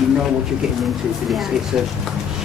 you know what you're getting into, because it's a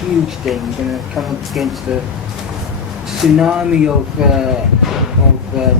huge thing. You're going to come up against a tsunami of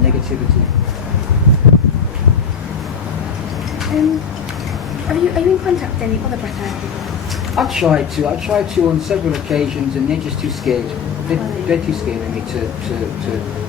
negativity. Are you in contact with any other Breatharian people? I tried to on several occasions, and they're just too scared. They're too scared of me to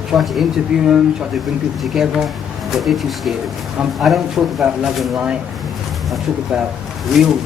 try to interview them, try to bring people together, but they're too scared. I don't talk about love and light. I talk about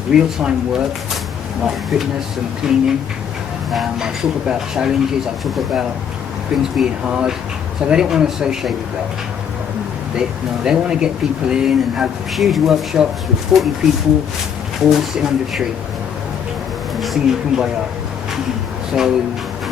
real-time work, like fitness and cleaning. I talk about challenges. I talk about things being hard. So they don't want to associate with that. They want to get people in and have huge workshops with 40 people all sitting under a tree, singing Kumbaya. So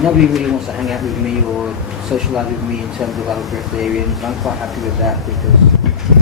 nobody really wants to hang out with me or socialise with me in terms of other Breatharians. I'm quite happy with that because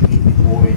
it's boring.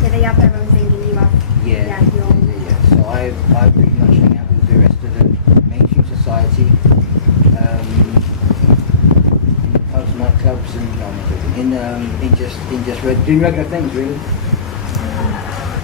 Yeah, they have their own thing and you have Yeah. your own. So I pretty much hang out with the rest of the mainstream society, pubs, nightclubs, and doing regular things really.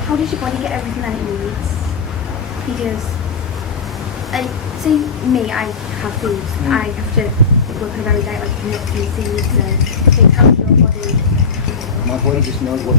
How does your body get everything that it needs? Because, say me, I have foods. I have to work on a very diet, like nuts and seeds and things. How does your body? My body just knows what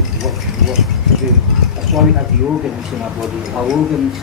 to do. That's why we have the organs in our body. Our organs,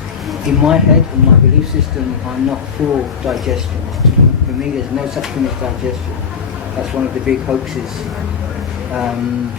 in my head, in my belief system, are not for digestion. For me, there's no such thing as digestion. That's one of the big hoaxes,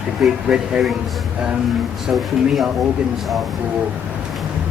the big red herrings. So for me, our organs are for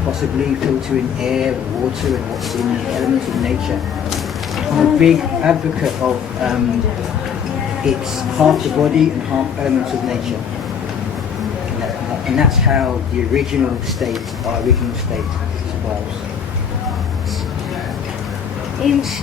possibly filtering air, water, and what's in the elements of nature. I'm a big advocate of it's half the body and half elements of nature. And that's how the original state survives.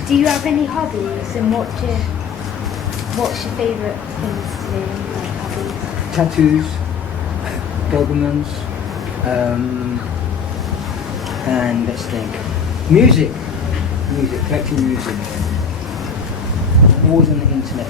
Do you have any hobbies, and what's your favourite things to do, like hobbies? Tattoos, Dobermans, and let's think. Music, collecting music. Always on the internet.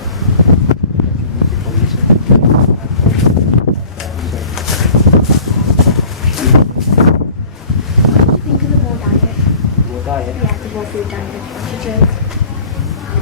Yeah, the raw food diet.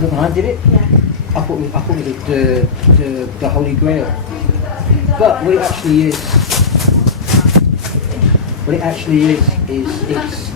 When I did it, Yeah. I thought it was the Holy Grail. But what it actually is it's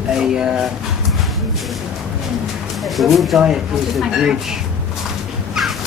the raw diet is a bridge,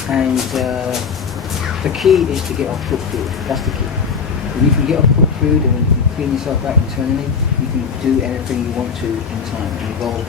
and the key is to get off cooked food. That's the key. When you can get off cooked food and when you can clean yourself out internally, you can do anything you want to in time, and evolve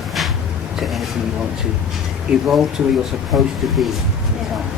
to anything you want to. Evolve to where you're supposed to be in time.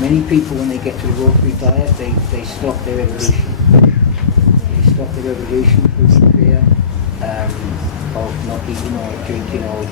Many people, when they get to the raw food diet, they stop their evolution. They stop their evolution through fear of not eating or drinking or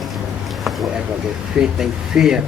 whatever. They fear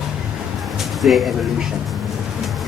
their evolution.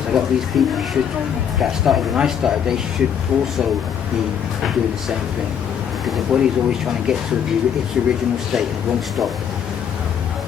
So a lot of these people that started when I started, they should also be doing the same thing. Because the body is always trying to get to its original state and it won't stop.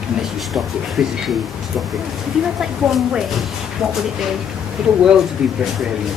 Unless you stop it, physically stop it. If you had like one wish, what would it be? For the world to be breatharian.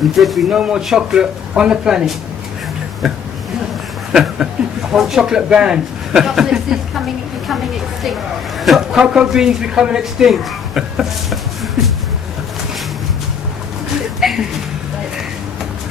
And there to be no more chocolate on the planet. A whole chocolate ban. Chocolate is becoming extinct. Cocoa beans becoming extinct.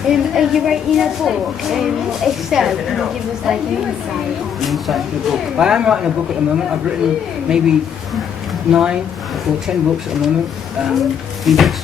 Are you writing a book? If so, can you give us like an insight? An insight to the book. I am writing a book at the moment. I've written maybe 9 or 10 books at the moment, ebooks.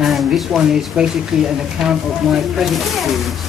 And this one is basically an account of my present experience.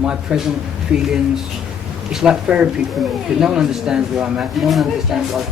My present feelings. It's like therapy for me, because no one understands where I'm at. No one understands what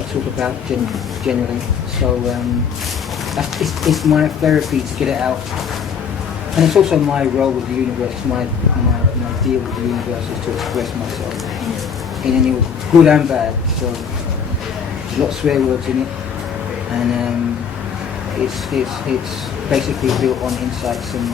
I talk about generally. So it's my therapy to get it out. And it's also my role with the universe. My deal with the universe is to express myself in any way, good and bad. So there's a lot of swear words in it, and it's basically built on insights and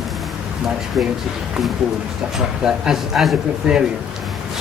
my experiences with people and stuff like that as a Breatharian.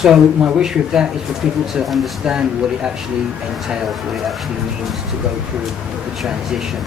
So my wish with that is for people to understand what it actually entails, what it actually means to go through the transition.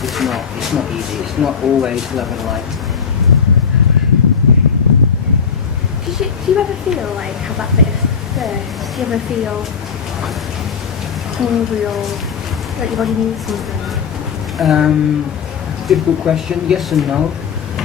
It's not easy. It's not always love and light. Do you ever feel like have that bit of thirst? Do you ever feel hungry or like your body needs something? Difficult question. Yes and no.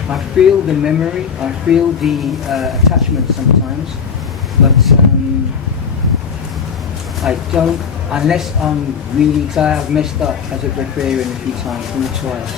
I feel the memory. I feel the attachment sometimes, but I don't unless I'm really. Cause I have messed up as a breatharian a few times, maybe twice.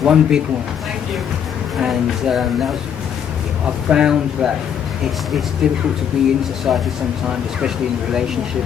One big one, and that was. I found that it's difficult to be in society sometimes, especially in a relationship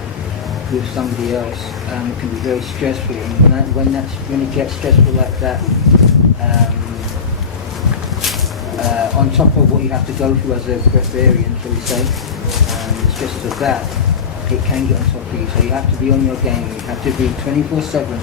with somebody else. It can be very stressful, and when it gets stressful like that, on top of what you have to go through as a breatharian, shall we say, the stresses of that, it can get on top of you. So you have to be on your game. You have to be 24/7.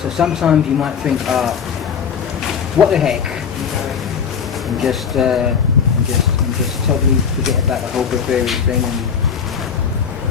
So sometimes you might think, what the heck, and just totally forget about the whole breatharian thing and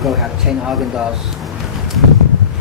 go have 10 Haagen-Dazs,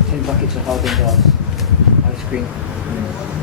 10 buckets of Haagen-Dazs ice cream,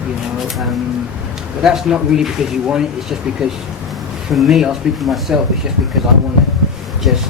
you know. But that's not really because you want it. It's just because, for me, I'll speak for myself. It's just because I want to just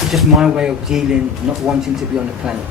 it's just my way of dealing, not wanting to be on the planet,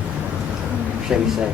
shall we say.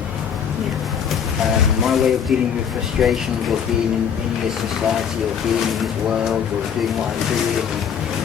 My way of dealing with frustrations or being in this society or being in this world or doing what I'm doing.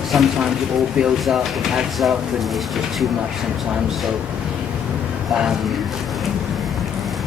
Sometimes it all builds up, it adds up, and it's just too much sometimes. So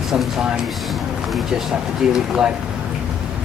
sometimes you just have to deal with life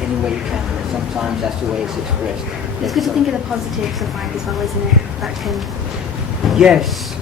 any way you can. And sometimes that's the way it's expressed. It's good to think of the positives of life as well, isn't it? That can. Yes,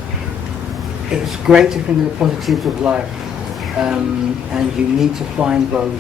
it's great to think of the positives of life. And you need to find those,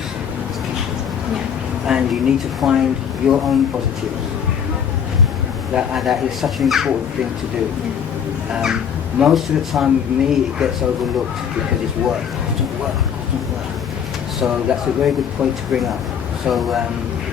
and you need to find your own positives. That is such an important thing to do. Most of the time with me it gets overlooked because it's work. So that's a very good point to bring up. So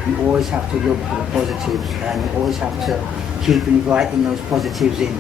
you always have to look for the positives, and you always have to keep inviting those positives in.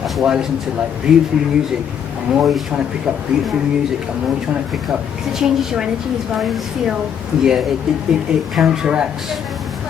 That's why I listen to like beautiful music. I'm always trying to pick up beautiful music. I'm always trying to pick up. Because it changes your energy as well. You just feel. Yeah, it counteracts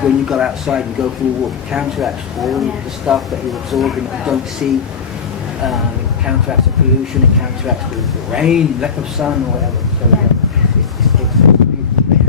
when you go outside and go for a walk. It counteracts all the stuff that you're absorbing that you don't see. It counteracts the pollution. It counteracts the rain, lack of sun, or whatever. So it's a beautiful thing.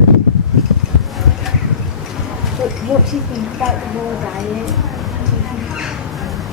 What do you think about the raw diet?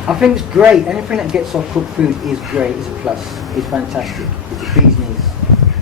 I think it's great. Anything that gets off cooked food is great, is a plus, it's fantastic, it's a bee's knees,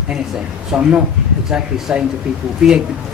anything. So I'm not exactly saying to people,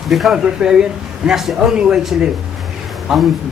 become a breatharian, and that's the only way to live.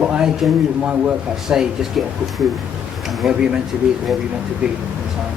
What I generally with my work, I say, just get off cooked food, and wherever you're meant to be is wherever you're meant to be.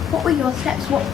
What were your steps? What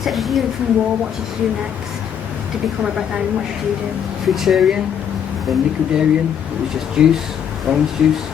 steps did you do from war? What did you do next to become a breatharian? What did you do? Fruitarian, then liquidarian, it was just juice, orange juice.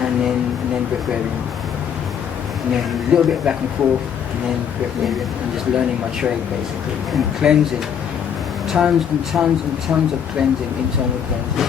And then breatharian, and then a little bit back and forth, and then breatharian, and just learning my trade basically, and cleansing, tons and tons and tons of cleansing, internal cleansing.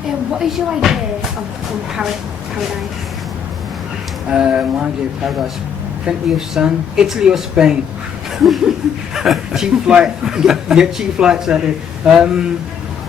Okay, what is your idea of paradise? My idea of paradise, plenty of sun, Italy or Spain. Cheap flight, get cheap flights out there.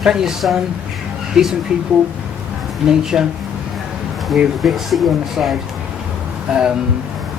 Plenty of sun. Decent people, nature, with a bit of city on the side.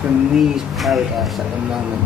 For me, it's paradise at the moment.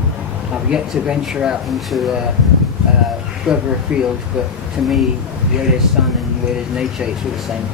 I've yet to venture out into further afield, but to me, where there's sun and where there's nature, it's all the same.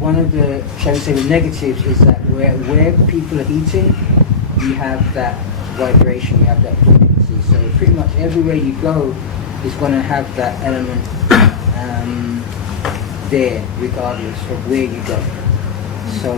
One of the, shall we say, the negatives is that where people are eating, you have that vibration, you have that frequency. So pretty much everywhere you go, is going to have that element there, regardless of where you go. So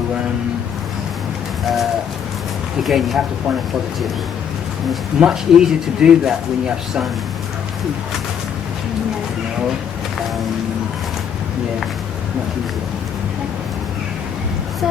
again, you have to find the positives. And it's much easier to do that when you have sun. You know, much easier. So,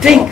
think.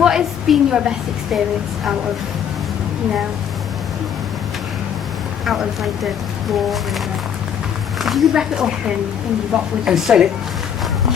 What has been your best experience out of like the war and if you could wrap it up and what would... And sell it.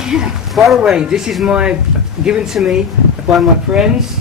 Yeah. By the way, this is given to me by my friends.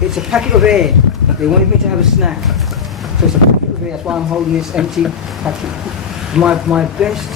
It's a packet of air. They wanted me to have a snack. So it's a packet of air. That's why I'm holding this empty packet. My best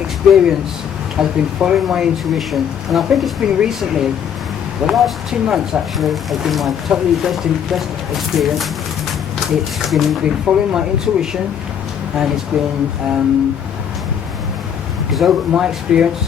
experience has been following my intuition, and I think it's been recently, the last 2 months actually, has been my totally best experience. It's been following my intuition, and it's been because over my experience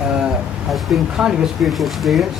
has been kind of a spiritual experience,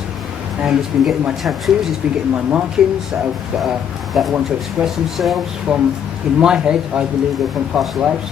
and it's been getting my tattoos, it's been getting my markings that want to express themselves from, in my head, I believe they're from past lives,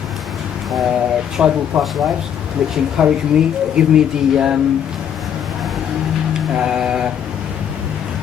tribal past lives, which encourage me, give me the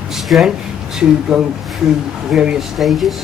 strength to go through various stages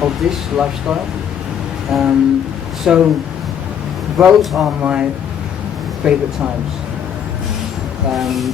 of this lifestyle. So those are my favorite times,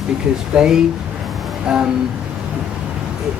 because they,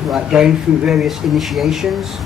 like going through various initiations,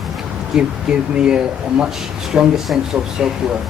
give me a much stronger sense of self-worth.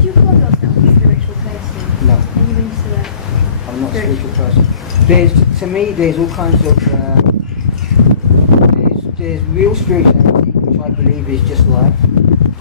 Do you call yourself a spiritual person? No. Are you into that? I'm not a spiritual person. To me, there's all kinds of, there's real spirituality, which I believe is just life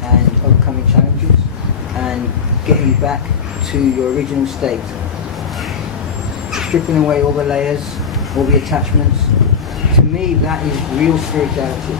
and overcoming challenges and getting back to your original state. Stripping away all the layers, all the attachments. To me, that is real spirituality.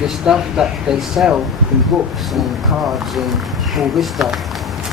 The stuff that they sell in books and cards and all this stuff,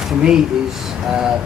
to me is a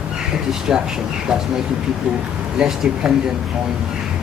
distraction that's making people less dependent on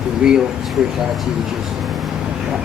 the real spirituality, which is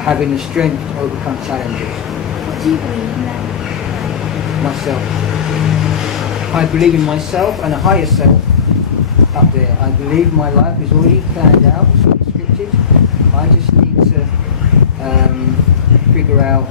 having the strength to overcome challenges. What do you believe in then? Myself. I believe in myself and a higher self up there. I believe my life is already planned out, scripted. I just need to figure out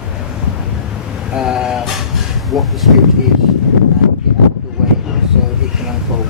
what the script is and get out of the way so it can unfold.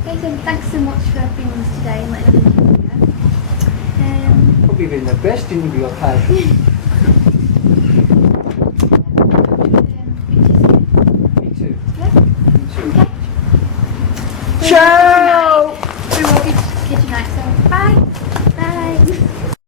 Okay, so thanks so much for being with us today and letting us know. Probably been the best interview I've had.